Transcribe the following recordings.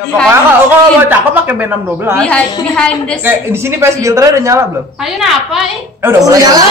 Pokoknya kalau cakep pakai B612. Behind the Kayak di sini PS filternya udah nyala belum? Ayo napa Udah mulai nyala.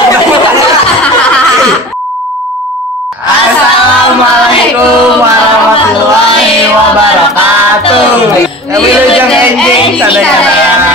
Assalamualaikum warahmatullahi wabarakatuh. Wilujeng enjing sadayana.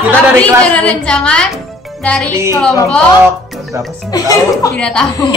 Kita dari kelas rencangan dari kelompok berapa sih? Tahu. Tidak tahu.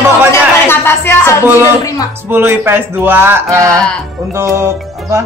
Pokoknya 10 IPS 2 untuk apa?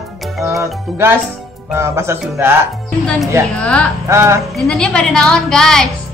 Tugas bahasa Sunda. Dinten dia pada naon, guys?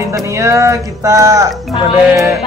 Dinten ieu kita bade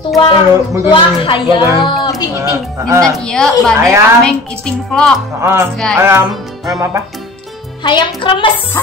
tua hayam eating. Dinten ieu bade ameng eating vlog. Ayam apa? Hayam kremes.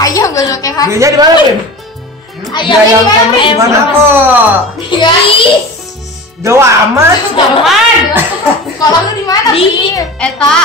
Ayam gak pakai hayam. Dia di mana, Bim? Ayam kremes di mana kok? Jauh amat. Jerman. Kalau lu di mana? Di eta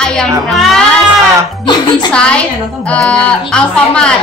ayam kremes di Bisai Alfamart.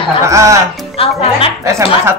Alfamart SMA 1.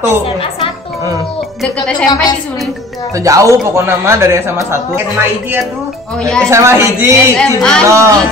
Deket SMP sih Suling. Sejauh pokoknya mah dari SMA 1. SMA hiji atuh. Oh iya. SMA hiji Cibinong.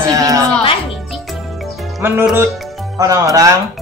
Menurut orang-orang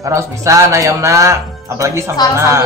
harus bisa nayamna apalagi sambelna.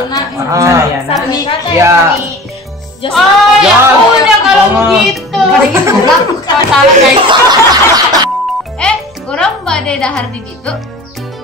Ya. Ya kalau begitu. Salah guys. Orang bade dahar di ditu.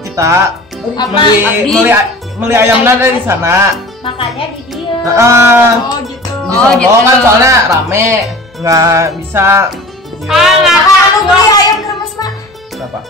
Kita beli ayamna dari sana. Makanya di dia. Oh gitu. Kan soalnya rame, nggak bisa. Anu beli ayam kremes mah. Siapa?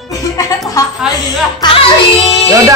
Ali. Yaudah.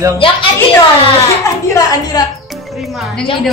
Yang Andira. Prima. Jam 5.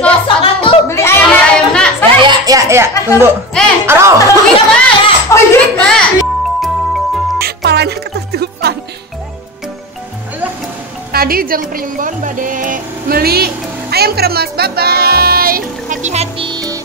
Sok atuh beli ayamna. Ya, tunggu. Aduh. Duit mah. Palanya ketutupan. Tadi jeung Primbon bade beli ayam kremes. Bye bye. Hati-hati.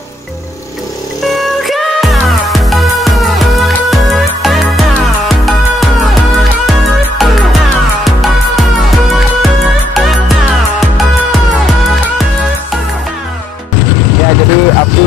Ya, jadi aku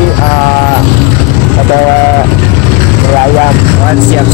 ada ayam. Siap.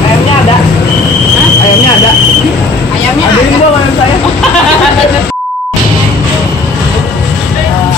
Ayamnya ada. Ayamnya ada. Ayamnya ada. Ini bawa ayam saya.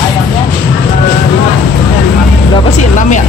Ayamnya berapa sih? 6 ya?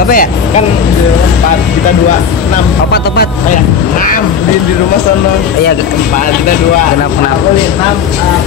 Berapa ya? Kan 4, kita 2, 6. Tepat. Ya, 6 di rumah sono. Iya, 4, kita 2. Kenapa? Beli 6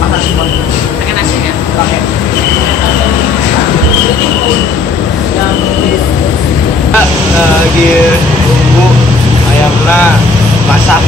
panas semua. pakai nasinya. Pakai. Lagi tunggu ayamnya masak.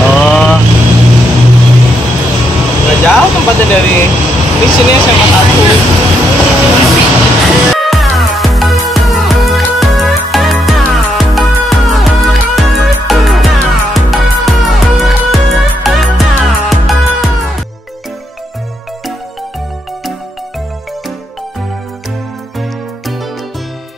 Oh. Nggak jauh tempatnya dari di sini SMA 1.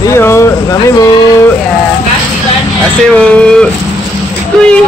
Iyo, kami Bu. Kasih Bu. Kui.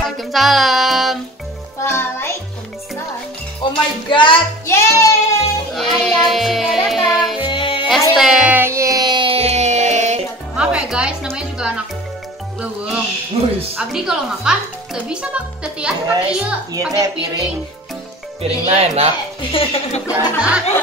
Waalaikumsalam. Waalaikumsalam. Oh my god. Yeay. Ayam sudah datang. ST. Maaf ya guys, namanya juga anak leuweung. Abdi kalau makan gak bisa Pak, tetias pakai ieu, pakai piring. Piringnya enak.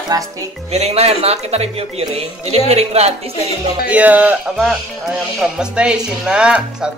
Plastik. Piringnya enak, kita review piring. Jadi piring gratis dari Indomaret. Iya, apa ayam kremes teh isina 1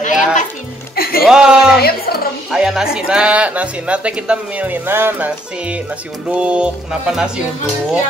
ayam. Oh, ayam nasina teh kita milihna nasi uduk. Kenapa nasi uduk?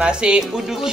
Nasi uduk.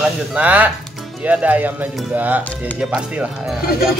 Lanjutna dia ada ayamnya juga. Ya pastilah ayam.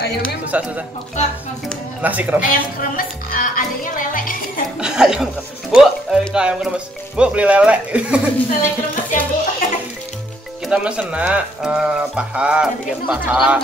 Ayamnya susah. Nasi kremes. Ayam kremes adanya lele. Ayam Bu, ke ayam kremes. Bu, beli lele. Lele kremes ya, Bu. Kita mesena paha, bikin paha.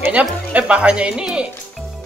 Kayaknya pahanya ini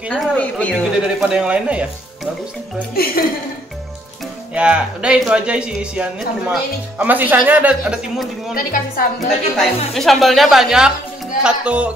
kayaknya lebih gede daripada yang lainnya ya. Bagus nih berarti. Ya, udah itu aja isiannya sama sisanya ada timun. Kita dikasih sambal. Ini sambalnya banyak.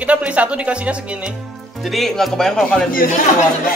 Kita beli satu dikasihnya segini. Jadi nggak kebayang kalau kalian beli buat keluarga.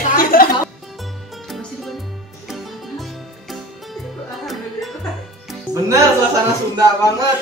Bener, suasana Sunda banget.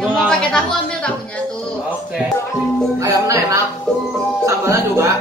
Yang mau pakai tahu ambil tahunya tuh. Oke. Ayamnya enak. Sambalnya juga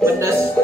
pedas.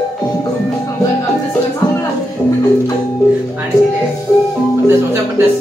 Manis sih deh. Pedas, maksudnya pedas.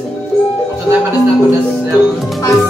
Maksudnya pedas dan pedas yang pas.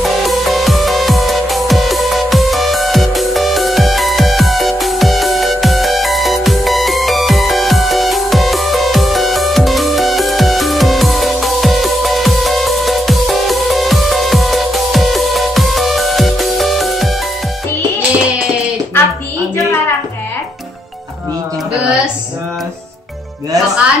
Makan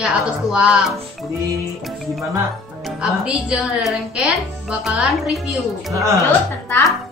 atas tuang. Jadi gimana? Abdi jeung Rengken bakalan review Tentang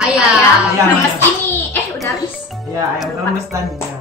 ayam kremes ini. Udah habis. Ya, ayam kremes tadinya.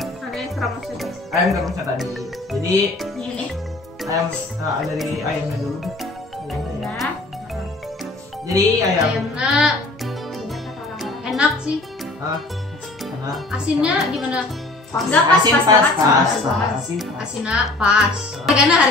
Ayam kremes tadi. Jadi ayam dari ayamnya dulu. Jadi ayamnya enak sih. Asinnya gimana? Enggak pas. Asinnya pas. Hargana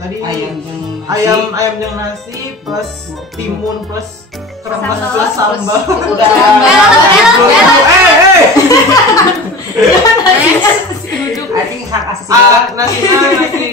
tadi ayam yang nasi plus timun plus kremes plus sambal.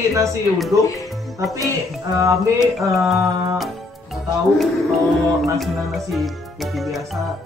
Nasi uduk. Tapi Abi nggak tahu kalau nasi putih biasa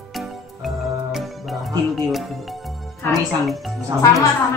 berapa?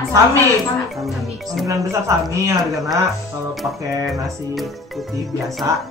Sami. Kemungkinan besar sami harganya kalau pakai nasi putih biasa.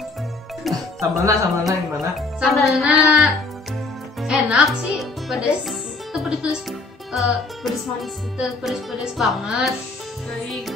Sambalnya gimana? Sambalnya enak sih, pedes manis, pedes banget.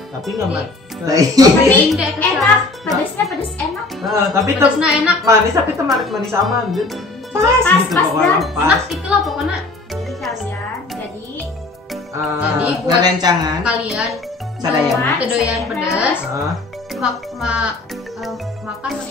Tapi nggak mat. Tapi enak, pedes enak. Tapi pedesnya enak. Manis tapi manis aman. Pas gitu pokoknya. Enak itulah pokoknya. Jadi buat kalian kedoyan pedas, makanan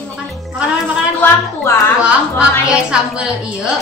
tuang pakai sambal iya.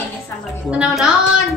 Naon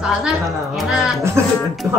soalnya enak.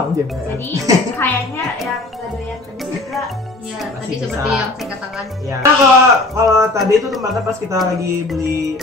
Jadi kayaknya yang kedoyan pedas juga. Ya tadi seperti yang saya katakan. Ya. Kalau tadi itu tempatnya pas kita lagi beli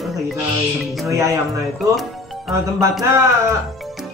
ayamnya itu tempatnya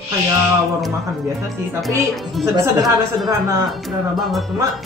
kayak warung makan biasa sih, tapi sederhana banget. Cuma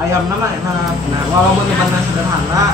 ayam nama enak. Nah, walaupun tempatnya sederhana,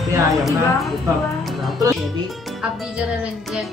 tapi ayamnya tetap. Nah, terus jadi Abdi Rengken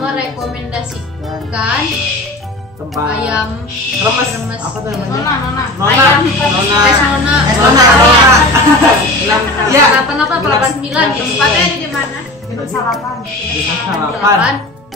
merekomendasikan tempat ayam kremes. Apa namanya? Nona. Ya, 89 tempatnya di mana? Sarapan.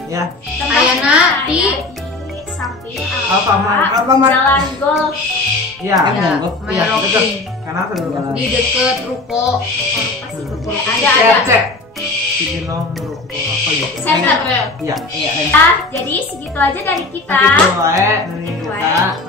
Ya. Ayana di samping Alfamart. Jalan Golf. Iya. Karena di dekat ruko. Ada. Cibinong ruko apa gitu. Center. Iya. Jadi segitu aja dari kita. Dari kita.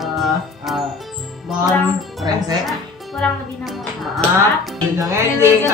Mohon rensek. Kurang lebih maaf. Ending.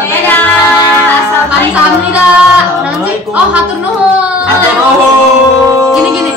Kamsahamnida. Nanti hatur nuhun. Gini.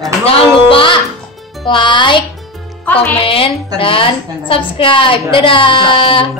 Jangan lupa like, komen, dan subscribe. Dadah.